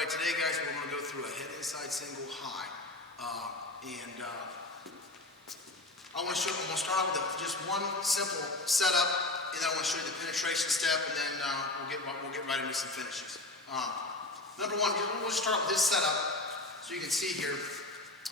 All right, today, guys, we're going to go through a head inside single high. I'm going to start out with just one simple setup, and then I want to show you the penetration step, and then we'll get right into some finishes. Number one, we'll start with this setup, so you can see here.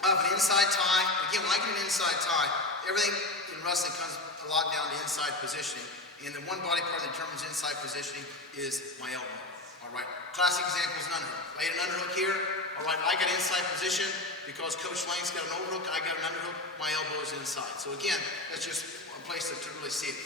I have an inside tie. Again, when I get an inside tie, everything in wrestling comes a lot down to inside positioning, and the one body part that determines inside positioning is my elbow. All right, classic example is an underhook. I hit an underhook here. All right, I got inside position because Coach Lane's got an overhook. I got an underhook. My elbow is inside. So again, that's just a place to really see it.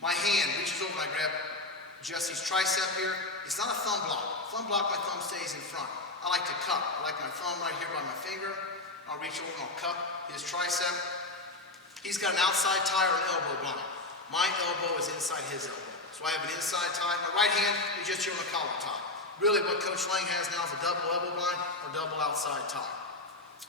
My hand reaches over and I grab Jesse's tricep here. It's not a thumb block. Thumb block, my thumb stays in front. I like to cup. I like my thumb right here by my finger. I'll reach over and I'll cup his tricep. He's got an outside tie or an elbow bind. My elbow is inside his elbow. So I have an inside tie. My right hand is just here on a collar tie. Really what Coach Lane has now is a double elbow bind or double outside tie.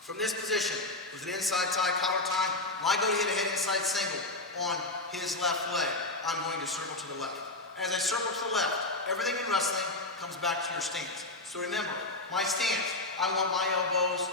From this position, with an inside tie, collar tie, when I go to hit a head inside single on his left leg, I'm going to circle to the left. As I circle to the left, everything in wrestling comes back to your stance. So remember, my stance, I want my elbows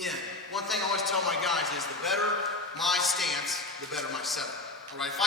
in. One thing I always tell my guys is the better my stance, the better my setup. All right, if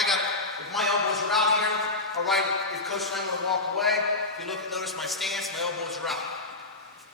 my elbows are out here, all right, if Coach Lane will walk away, if you notice my stance, my elbows are out.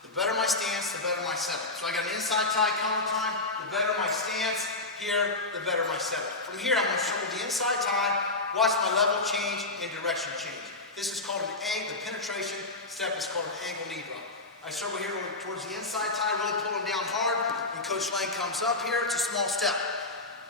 The better my stance, the better my setup. So I got an inside tie, collar tie, the better my stance here, the better my setup. From here, I'm going to circle the inside tie, watch my level change and direction change. This is called the penetration step is called an angle knee drop. I circle here towards the inside tie, really pulling down hard. When Coach Lane comes up here, it's a small step.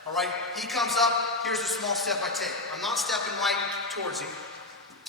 All right, he comes up, here's the small step I take. I'm not stepping right towards him.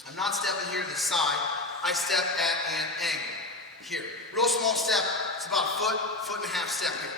I'm not stepping here to the side. I step at an angle here. Real small step, it's about a foot and a half step here.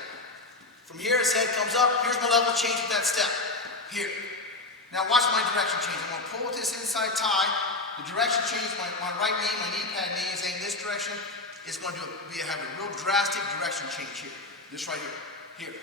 From here, his head comes up, here's my level change with that step, here. Now watch my direction change. I'm gonna pull with this inside tie. The direction change, my right knee, my knee pad knee is aimed this direction. It's gonna have a real drastic direction change here. This right here, here.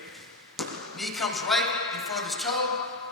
Knee comes right in front of his toe.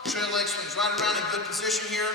Trail leg swings right around in good position here.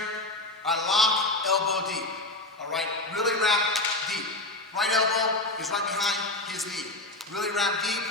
I lock, elbow deep. All right, really wrap deep. Right elbow is right behind his knee. Really wrap deep.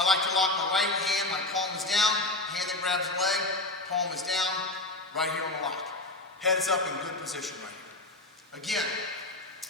I like to lock my right hand, my palm is down. Hand that grabs the leg, palm is down. Right here on the lock. Head is up in good position right here. Again,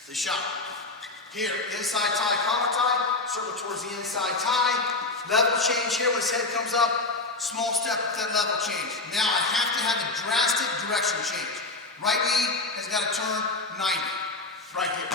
the shot. Here, inside tie, collar tie. Circle towards the inside tie. Level change here when his head comes up. Small step with that level change. Now I have to have a drastic direction change. Right knee has got to turn 90. Right here.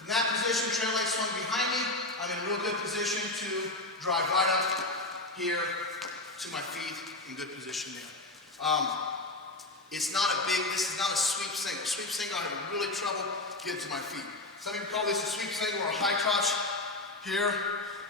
From that position, trail leg swung behind me. I'm in a real good position to drive right up here to my feet in good position there. This is not a sweep single. Sweep single, I have really trouble getting to my feet. Some people call this a sweep single or a high crotch here.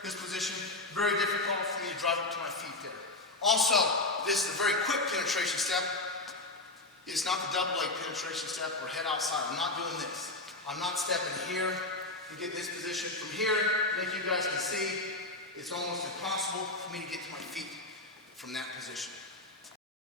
This position, very difficult for me to drive up to my feet there. Also, this is a very quick penetration step. It's not the double leg penetration step or head outside. I'm not doing this. I'm not stepping here to get this position. From here, like you guys can see, it's almost impossible for me to get to my feet from that position.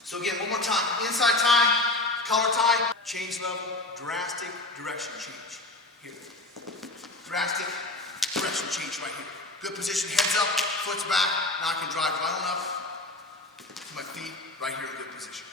So again, one more time. Inside tie, collar tie, change level, drastic direction change. Here. Drastic direction change right here. Good position, heads up, foot's back. Now I can drive right on up to my feet, right here in good position.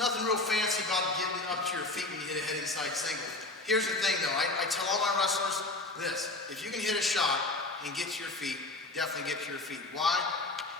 Nothing real fancy about getting up to your feet when you hit a head inside single. Here's the thing though, I tell all my wrestlers this, if you can hit a shot and get to your feet, definitely get to your feet. Why?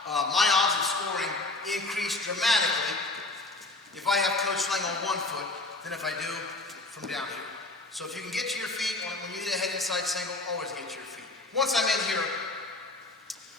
My odds of scoring increase dramatically if I have Coach Lane on one foot than if I do from down here. So if you can get to your feet, when you hit a head inside single, always get to your feet. Once I'm in here,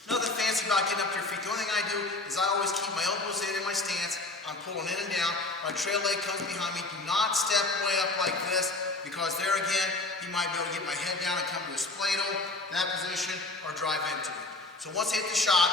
nothing fancy about getting up to your feet. The only thing I do is I always keep my elbows in my stance. I'm pulling in and down. My trail leg comes behind me. Do not step way up like this because there again, he might be able to get my head down and come to a splato, that position, or drive into it. So once I hit the shot,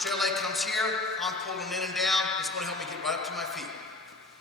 trail leg comes here. I'm pulling in and down. It's going to help me get right up to my feet.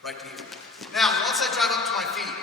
Right to here. Now, once I drive up to my feet,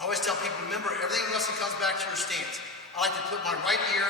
I always tell people, remember, everything in wrestling comes back to your stance. I like to put my right ear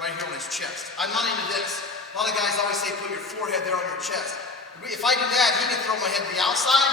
right here on his chest. I'm not into this. A lot of guys always say put your forehead there on your chest. If I do that, he can throw my head to the outside,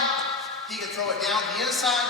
he can throw it down the inside,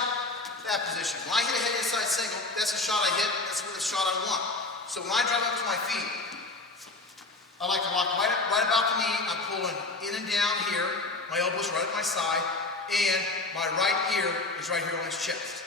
that position. When I hit a head inside single, that's the shot I hit, that's the shot I want. So when I drive up to my feet, I like to walk right about the knee. I'm pulling in and down here. My elbow's right at my side, and my right ear is right here on his chest.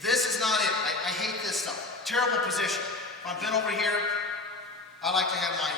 This is not it. I hate this stuff. Terrible position. If I'm bent over here, I like to have my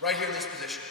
right here in this position.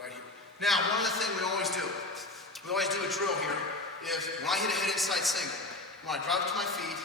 Right here. Now, one of the things we always do a drill here, is when I hit a head inside single, when I drive up to my feet,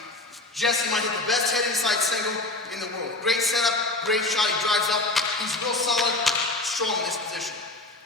Jesse might hit the best head inside single in the world. Great setup, great shot, he drives up, he's real solid, strong in this position.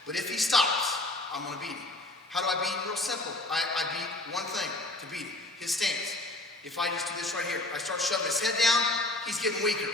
But if he stops, I'm gonna beat him. How do I beat him? Real simple. I beat one thing to beat him, his stance. If I just do this right here, I start shoving his head down, he's getting weaker.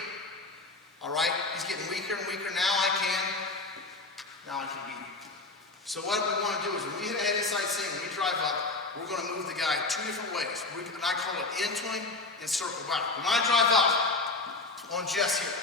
All right, he's getting weaker and weaker. Now I can beat him. So what we want to do is when we hit a head inside single, when we drive up, we're going to move the guy two different ways. And I call it in-twin and circle back. When I drive up on Jess here,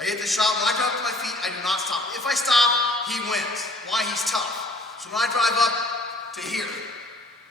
I hit the shot. When I drive up to my feet, I do not stop. If I stop, he wins. Why? He's tough. So when I drive up to here,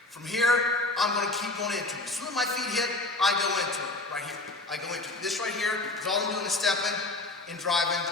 from here, I'm going to keep going into it. As soon as my feet hit, I go into it. Right here. I go into it. This right here is all I'm doing is stepping and driving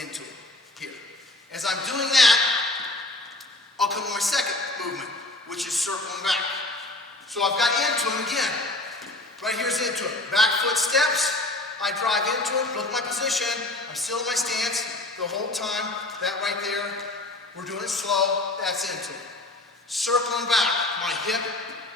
into it. Here. As I'm doing that, I'll come to my second movement, which is circling back. So I've got into him again. Right here's into him. Back foot steps. I drive into him. Look at my position. I'm still in my stance the whole time. That right there. We're doing it slow. That's into him. Circling back. My hip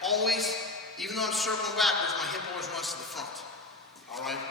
always, even though I'm circling backwards, my hip always runs to the front. All right?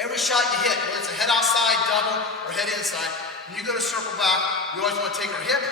Every shot you hit, whether it's a head outside, double, or head inside, when you go to circle back, we always want to take our hip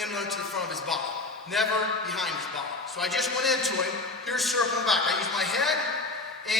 and run to the front of his body, never behind his body. So I just went into him. Here's circling back. I use my head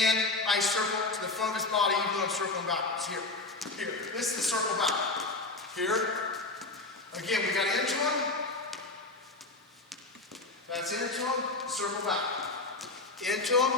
and I circle to the front of his body even though I'm circling backwards. Here. This is the circle back. Here. Again, we got into him. That's into him. Circle back. Into him.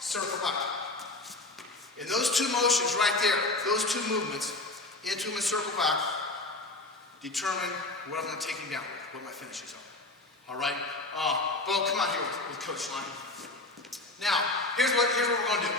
Circle back. And those two motions right there, those two movements, into him and circle back, determine what I'm going to take him down with, what my finishes are. All right? Bo, come out here with Coach Lang. Now, here's what we're going to do.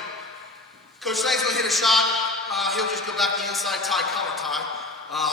Coach Lang's going to hit a shot. He'll just go back the inside tie, collar tie.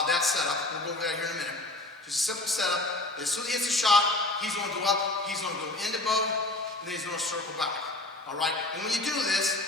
That setup. We'll go over that here in a minute. Just a simple setup. As soon as he hits a shot, he's going to go up, he's going to go into Bo, and then he's going to circle back. All right? And when you do this,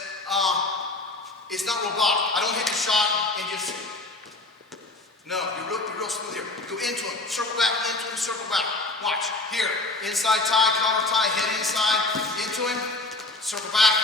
it's not robotic. I don't hit the shot and just... No, you're real smooth here. Go into him, circle back, into him, circle back. Watch, here, inside tie, collar tie, head inside, into him, circle back,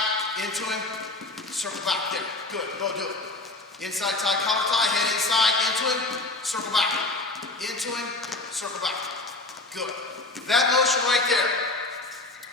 into him, circle back. There, good, Bo, do it. Inside tie, collar tie, head inside, into him, circle back. Into him, circle back. Good. That motion right there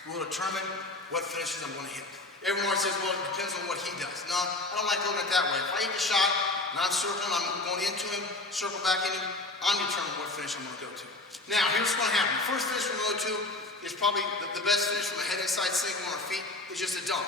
will determine what finishes I'm going to hit. Everyone says, well, it depends on what he does. No, I don't like looking at it that way. If I hit the shot, and I'm circling, I'm going into him, circle back into him, I'm determining what finish I'm going to go to. Now, here's what's going to happen. The first finish we're going to go to is probably the best finish from a head inside single on our feet is just a dunk.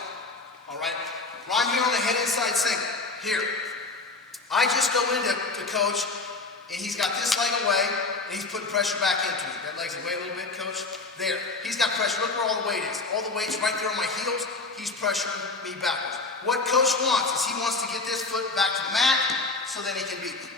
All right? When I'm here on the head inside single, here, I just go into Coach, and he's got this leg away, and he's putting pressure back into me. That leg's away a little bit, Coach. There. He's got pressure. Look where all the weight is. All the weight's right there on my heels. He's pressuring me backwards. What Coach wants is he wants to get this foot back to the mat so then he can beat me.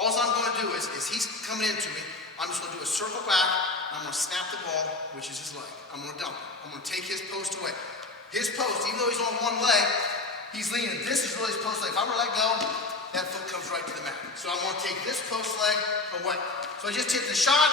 All I'm going to do is he's coming into me, I'm just going to do a circle back, and I'm going to snap the ball, which is his leg. I'm going to dump it. I'm going to take his post away. His post, even though he's on one leg, he's leaning. This is really his post leg. If I'm going to let go, that foot comes right to the mat. So I'm going to take this post leg away. So I just hit the shot.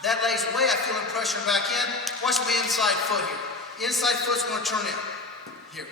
That leg's away. I feel him pressure back in. Watch my inside foot here. Inside foot's going to turn in. Here.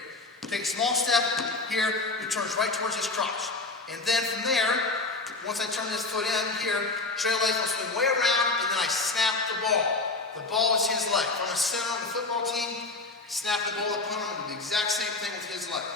Take a small step. Here. It turns right towards his crotch. And then from there, once I turn this foot in here, trail leg will swing way around, and then I snap the ball. The ball is his leg. If I'm a center on the football team, snap the ball upon him, and do the exact same thing with his leg.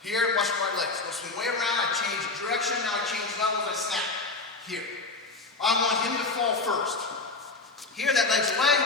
Here, watch my right leg. So I'll swing way around, I change direction, now I change levels, I snap. Here. I want him to fall first. Here, that leg's away.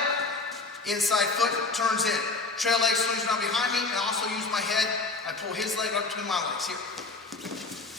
Inside foot turns in. Trail leg swings around behind me, and I also use my head. I pull his leg up between my legs. Here.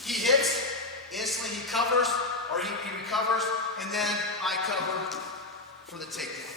He hits, instantly he covers, or he recovers, and then I cover for the takedown.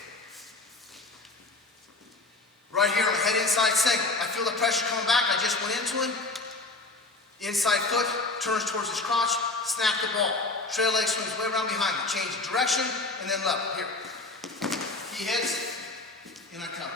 Right here on the head inside single. I feel the pressure coming back. I just went into him. Inside foot, turns towards his crotch, snap the ball. Trail leg swings way around behind me. Change direction, and then level. Here. He hits, and I cover.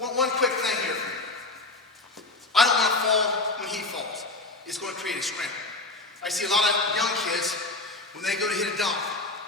One quick thing here. I don't want to fall when he falls. It's going to create a scramble. I see a lot of young kids, when they go to hit a dump,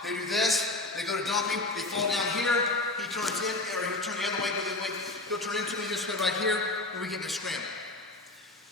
they do this, they go to dump him, they fall down here, he turns in, or he'll turn the other way, go the other way, he'll turn into me this way right here, and we get in a scramble.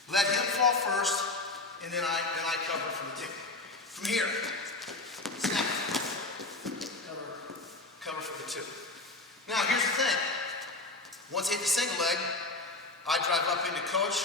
Let him fall first, and then I cover from the tip. From here, snap, cover from the two. Now here's the thing. Once I hit the single leg, I drive up into coach,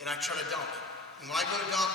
and I try to dump him. And when I go to dump,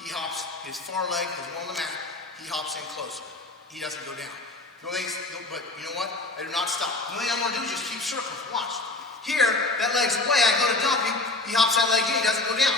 he hops his far leg, his one on the mat, he hops in closer. He doesn't go down. But you know what? I do not stop. The only thing I'm going to do is just keep circling. Watch. Here, that leg's away. I go to dump him. He hops that leg in. He doesn't go down.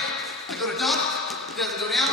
I go to dump. He doesn't go down.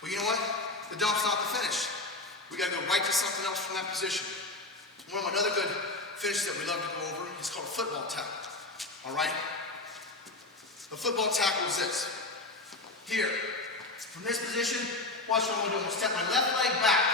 Well, you know what? The dump's not the finish. We got to go right to something else from that position. One of my other good finishes that we love to go over is called a football tackle. All right? The football tackle is this. Here, from this position, watch what I'm going to do. I'm going to step my left leg back.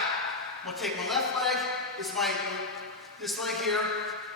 I'm going to take my left leg, this leg here,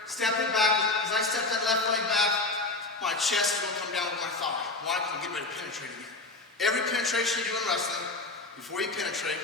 step it back. As I step that left leg back, my chest is going to come down with my thigh. Why? Because I'm getting ready to penetrate again. Every penetration you do in wrestling, before you penetrate,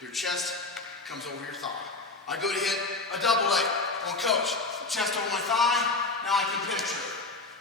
your chest comes over your thigh. I go to hit a double leg on coach. Chest over my thigh, now I can penetrate.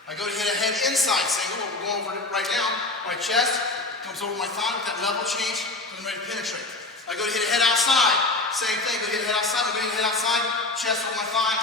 I go to hit a head inside single, what we're going over right now, my chest comes over my thigh with that level change, and I'm ready to penetrate. I go to hit a head outside, same thing, go to hit a head outside, I go to hit a head outside, chest over my thigh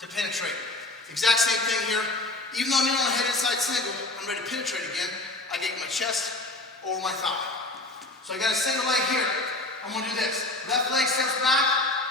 to penetrate. Exact same thing here. Even though I'm in on a head inside single, I'm ready to penetrate again, I get my chest over my thigh. So I got a single leg here. I'm going to do this. Left leg steps back,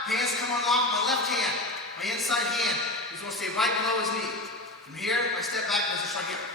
hands come unlocked, my left hand, my inside hand is going to stay right below his knee. From here, I step back, and this right here.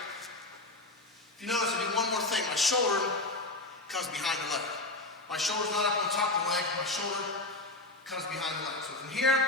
If you notice, I do one more thing. My shoulder comes behind the leg. My shoulder's not up on top of the leg. My shoulder comes behind the leg. So from here,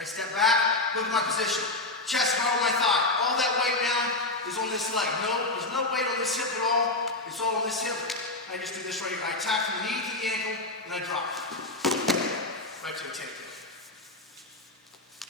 I step back, look at my position. Chest right over my thigh. All that weight now is on this leg. No, there's no weight on this hip at all. It's all on this hip. I just do this right here. I attack from the knee to the ankle, and I drop. Right to the takedown.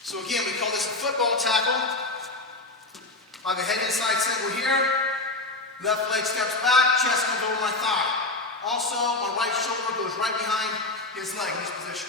So again, we call this a football tackle. I have a head inside single here. Left leg steps back, chest comes over my thigh. Also, my right shoulder goes right behind his leg in this position.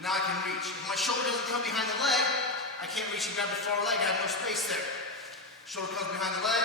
Now I can reach. If my shoulder doesn't come behind the leg, I can't reach and grab the far leg. I have no space there. Shoulder comes behind the leg,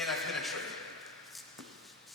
and I penetrate.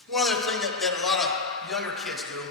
One other thing that a lot of younger kids do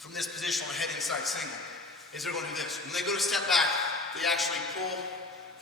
from this position on a head inside single is they're going to do this. When they go to step back, they actually pull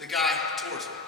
the guy towards them,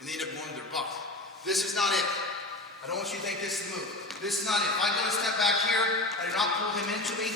and they end up going to their butt. This is not it. I don't want you to think this is the move. This is not it. If I go to step back here, I do not pull him into me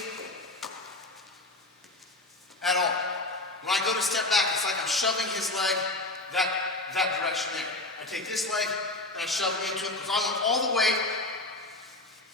at all. When I go to step back, it's like I'm shoving his leg that direction there. I take this leg and I shove it into it because I want all the weight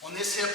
on this hip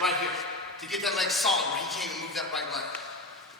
right here to get that leg solid where he can't even move that right leg.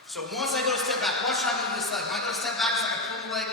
So once I go to step back, watch how I move this leg. When I go to step back, it's like I pull the leg,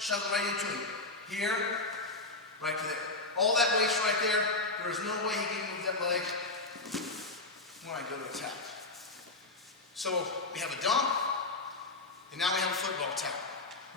shove it right into him. Here, right to there. All that weight's right there. There is no way he can move that leg when I go to attack. So we have a dump, and now we have a football tackle.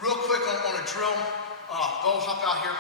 Real quick on a drill, Bo, hop out here.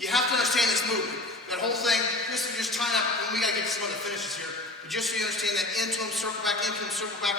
You have to understand this movement. That whole thing, this is just tying up, and we got to get to some other finishes here. But just so you understand that into him, circle back, into him, circle back,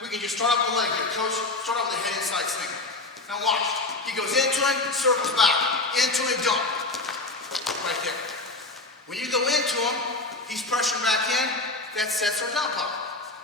we can just start off the leg here. Coach, start off with the head inside single. Now watch. He goes into him, circles back. Into him, dump. Right there. When you go into him, he's pressuring back in. That sets our dump up.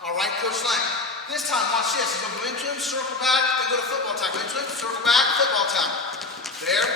All right, Coach Lang. This time, watch this. He's going to go into him, circle back, then go to football tackle. Into him, circle back, football tackle. There.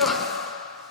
Good.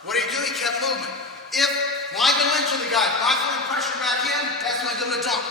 What did he do? He kept moving. When I go into the guy, if I feel him pressure back in, that's when I go to dump.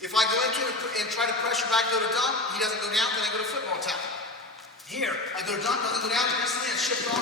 If I go into it and try to pressure back, go to dump, he doesn't go down, then I go to football tackle. Here, I go to dump, doesn't go down, instantly I shift off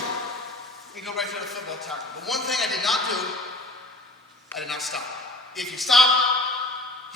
and go right to the football tackle. But one thing I did not do, I did not stop. If you stop,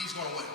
he's going to win.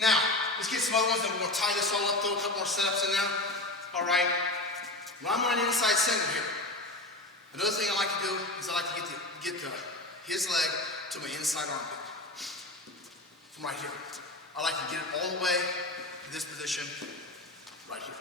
Now, let's get some other ones, and we're gonna tie this all up, throw a couple more setups in there. All right. When I'm on an inside single here, another thing I like to do is I like to get his leg to my inside armpit. From right here. I like to get it all the way to this position right here.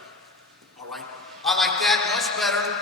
All right. I like that much better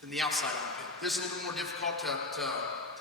than the outside armpit. This is a little bit more difficult to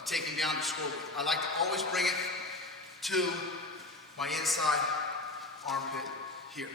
take him down to score with. I like to always bring it to my inside armpit here.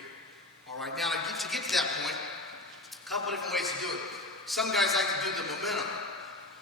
All right, now to get to that point, a couple different ways to do it. Some guys like to do the momentum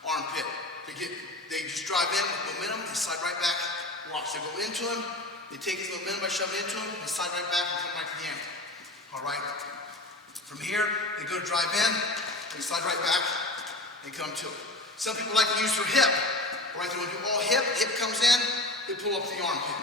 armpit. They just drive in with momentum, they slide right back. Watch, they go into him, they take his momentum by shoving into him, they slide right back and come right to the ankle. All right. From here, they go to drive in, they slide right back, and come to it. Some people like to use their hip. All right, they want to do all hip comes in, they pull up the armpit.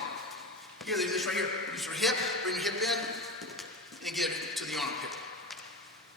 Here, they do this right here. Use your hip, bring your hip in, and get it to the armpit.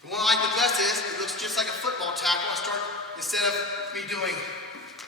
The one I like the best is, it looks just like a football tackle. I start, instead of me doing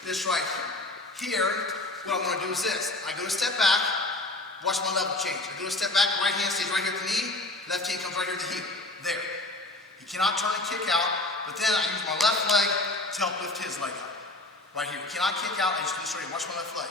this right here, what I'm going to do is this. I go to step back, watch my level change. I go to step back, right hand stays right here at the knee, left hand comes right here at the heel. There. You cannot turn and kick out, but then I use my left leg to help lift his leg up. Right here. You cannot kick out, I just do this right here. Watch my left leg.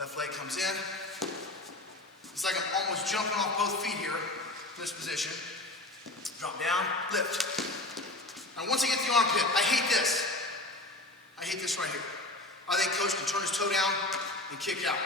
Left leg comes in. It's like I'm almost jumping off both feet here, this position. Drop down, lift. Now once I get the armpit, I hate this. I hate this right here. I think coach can turn his toe down and kick out.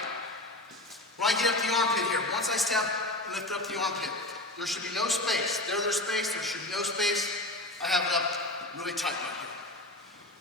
When I get up the armpit here, once I step and lift up the armpit, there should be no space. There's space, there should be no space. I have it up really tight right here.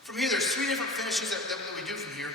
From here, there's 3 different finishes that we do from here.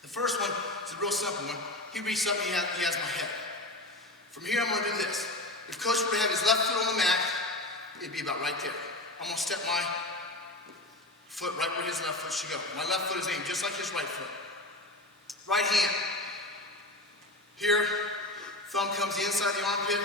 The first one is a real simple one. He reaches up and he has my head. From here, I'm going to do this. If coach were to have his left foot on the mat, it'd be about right there. I'm going to step my foot right where his left foot should go. My left foot is aimed just like his right foot. Right hand. Here, thumb comes the inside of the armpit.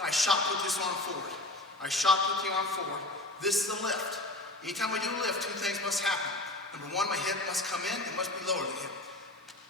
I shot put this arm forward. I shot put the arm forward. This is a lift. Anytime we do a lift, 2 things must happen. Number 1, my hip must come in. It must be lower than him.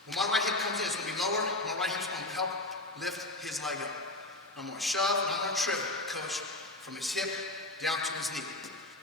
When my right hip comes in, it's going to be lower. My right hip's going to help lift his leg up. I'm going to shove and I'm going to trip coach from his hip down to his knee.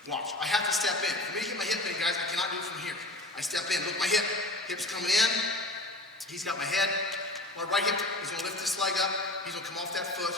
Watch. I have to step in. For me to get my hip in, guys, I cannot do it from here. I step in. Look at my hip. Hip's coming in. He's got my head. My right hip is going to lift this leg up. He's going to come off that foot.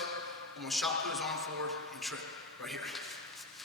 I'm going to shot put his arm forward and trip. Right here.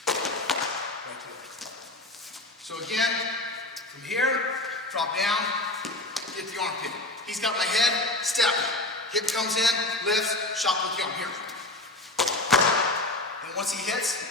Right there. So again, from here, drop down, get the armpit. He's got my head, step. Hip comes in, lifts, shot put the arm here. And once he hits,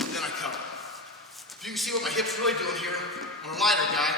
then I cover. If you can see what my hip's really doing here, I'm a lighter guy.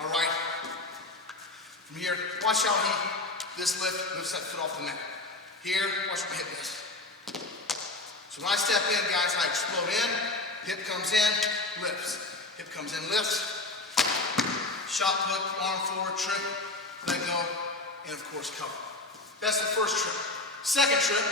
All right. From here, watch how this lifts that foot off the mat. Here, watch what my hip does. So when I step in, guys, I explode in, hip comes in, lifts. Hip comes in, lifts. Shot put, arm forward, trip, let go, and of course cover. That's the first trip. Second trip,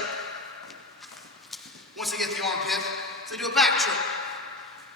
once I get the armpit, so I do a back trip.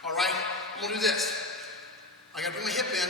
All right, I'm gonna do this. I gotta bring my hip in,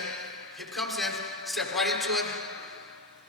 hip comes in, step right into it,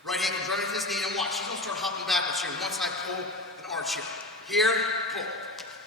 right hand comes right into his knee, and watch, he's gonna start hopping backwards here once I pull an arch here. Here, pull.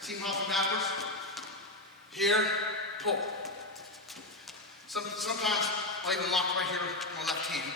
See him hopping backwards? Here, pull. Sometimes I'll even lock right here on my left hand.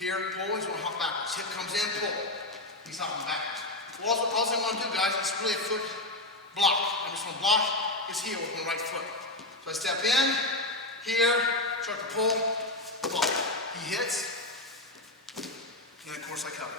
Here, pull, he's gonna hop backwards. Hip comes in, pull. He's hopping backwards. Well, all I want to do, guys, is really a foot block. I'm just gonna block his heel with my right foot. So I step in, here, start to pull, block. He hits, and of course I cover.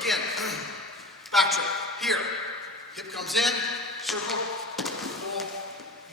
Again, back trip. Here, hip comes in, circle, pull,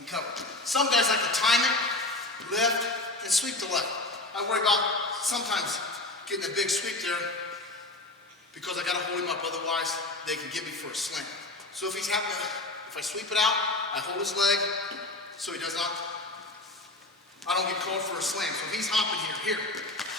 and cover. Some guys like to time it, lift, and sweep the leg. I worry about sometimes getting a big sweep there because I gotta hold him up, otherwise they can get me for a slam. So if I sweep it out, I hold his leg so he does not, I don't get called for a slam. So if he's hopping here,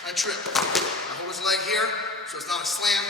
I trip. I hold his leg here, so it's not a slam.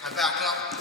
I back up,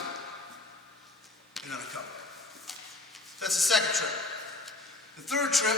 and then I cover. That's the second trip. The third trip,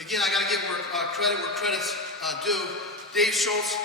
again, I gotta give credit where credit's due. Dave Schultz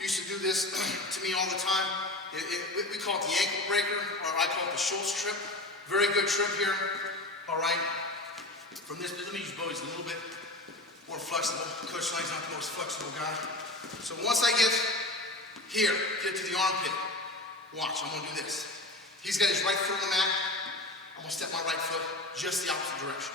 used to do this to me all the time. We call it the ankle breaker, or I call it the Schultz trip. Very good trip here. All right. From this, let me use Bodie's a little bit more flexible. Coach Lang's not the most flexible guy. So once I get here, get to the armpit, watch, I'm gonna do this. He's got his right foot on the mat. I'm gonna step my right foot just the opposite direction.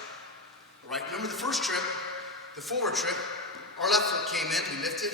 All right, remember the first trip, the forward trip, our left foot came in, we lifted,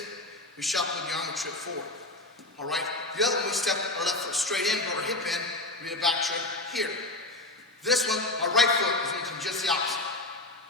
we shot with the arm and trip forward. All right, the other one, we stepped our left foot straight in, brought our hip in, we did a back trip here. This one, our right foot is gonna come just the opposite,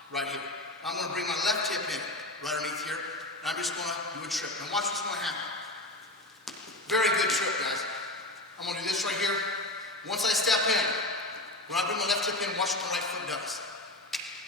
right here. I'm gonna bring my left hip in, right underneath here, and I'm just gonna do a trip. Now watch what's gonna happen. Very good trip, guys. I'm gonna do this right here. Once I step in, when I bring my left hip in, watch what my right foot does.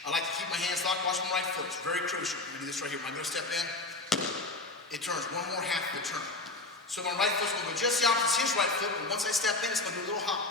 I like to keep my hands locked, watch my right foot. It's very crucial. I'm gonna do this right here. When I go to step in, it turns one more half of the turn. So my right foot's gonna go just the opposite as his right foot, but once I step in, it's gonna do a little hop.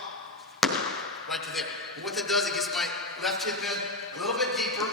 Right to there. And what that does, it gets my left hip in a little bit deeper,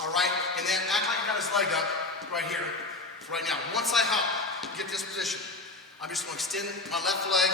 all right? And then act like I got his leg up right here, right now. Once I hop, get this position, I'm just gonna extend my left leg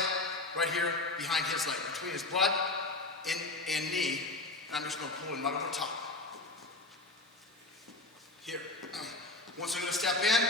right here behind his leg, between his butt and knee, and I'm just gonna pull him right over top. Here. Once I'm gonna step in,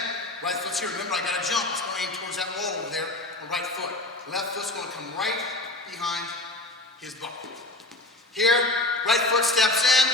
right foot's here. Remember, I gotta jump. It's gonna aim towards that wall over there, my right foot. Left foot's gonna come right behind his butt. Here, right foot steps in,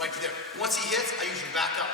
right there. Once he hits, I usually back up.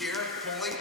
Here, pulling,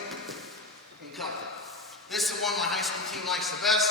and come. This is the one my high school team likes the best.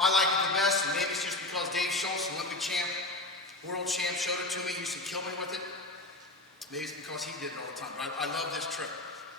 I like it the best, and maybe it's just because Dave Schultz, Olympic champ, world champ, showed it to me, used to kill me with it. Maybe it's because he did it all the time, but I love this trip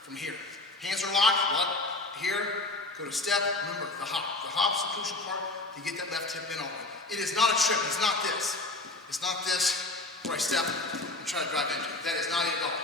from here. Hands are locked, here, go to step, remember the hop. The hop's the crucial part to get that left hip in all the way. It is not a trip, it's not this. It's not this where I step and try to drive into it. That is not it at all.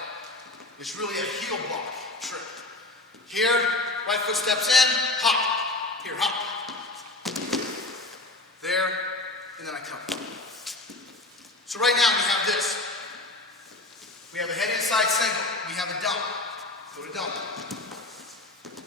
It's really a heel block trip. Here, right foot steps in, hop. Here, hop. There, and then I come. So right now we have this. We have a head inside single. We have a dump. Go to dump.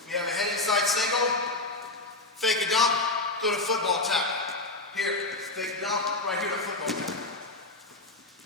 We have a head inside single. Fake a dump. Go to football tackle. Here, fake a dump. Right here to football tackle.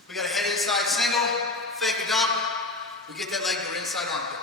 We got a head inside single. Fake a dump. We get that leg to our inside armpit.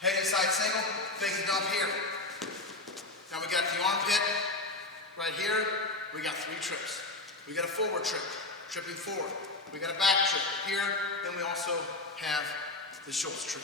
Head inside single, fake the dump here. Now we got the armpit right here. We got 3 trips. We got a forward trip, tripping forward. We got a back trip here. Then we also have the Schultz trip.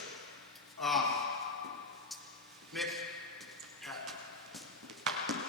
Mick,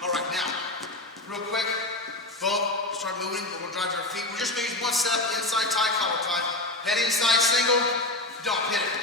all right, now, real quick, Bo, start moving. We're gonna drive our feet. We're just gonna use one step, inside tie, collar tie. Head inside single, dump, hit it.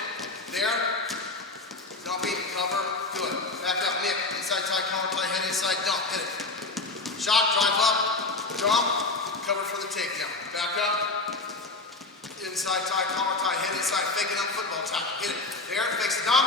There. Dump, beat, cover, good. Back up, Nick, inside tie, collar tie, head inside, dump, hit it. Shot, drive up, jump, cover for the takedown. Back up, inside tie, collar tie, head inside, fake it up, football tackle, hit it. There, fakes the dump,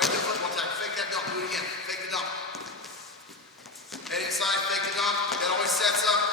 right to football tackle, fake that dump, do it again, fake the dump. Head inside, fake the dump, that always sets up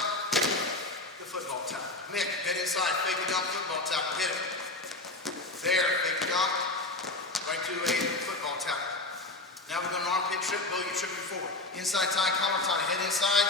the football tackle. Nick, head inside, fake the dump, football tackle, hit it. There, fake the dump. Right to a football tackle. Now we're going to armpit trip. Bo, you're tripping forward. Inside tie, collar tie, head inside.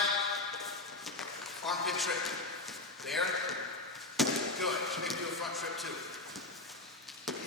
Armpit trip. There. Good. Maybe do a front trip too.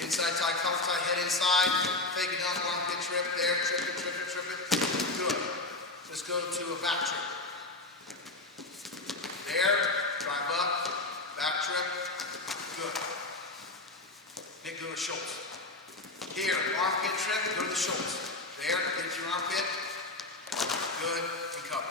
Inside tie, collar tie, head inside. Fake it down, armpit trip. There. Trip it, trip it, trip it. Good. Let's go to a back trip. There. Drive up. Back trip. Good. Nick, go to Schultz. Here, armpit trip, go to the shoulders. There, get your armpit. Good, and cover.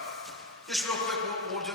Just real quick, we'll do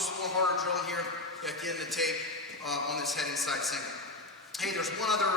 some more harder drilling here at the end of the tape on this head inside single. Hey, there's one other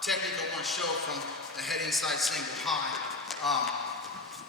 technique I want to show from the head inside single high.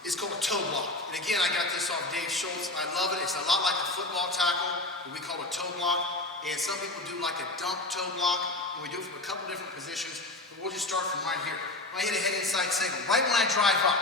It's called a toe block. And again, I got this off Dave Schultz. I love it. It's a lot like a football tackle, what we call a toe block. And some people do like a dump toe block. And we do it from a couple different positions. We'll just start from right here. When I hit a head inside single, right when I drive up,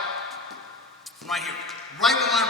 right here, right when my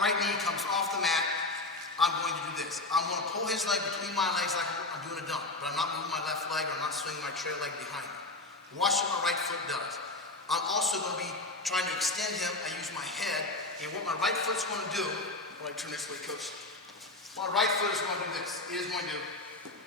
right knee comes off the mat, I'm going to do this. I'm going to pull his leg between my legs like I'm doing a dump, but I'm not moving my left leg or I'm not swinging my trail leg behind me. Watch what my right foot does. I'm also going to be trying to extend him. I use my head And what my right foot's going to do, I'll turn this way, coach. My right foot is going to do this. It is going to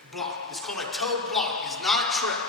block. It's called a toe block. It's not a trip.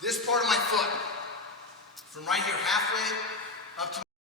This part of my foot, from right here halfway up to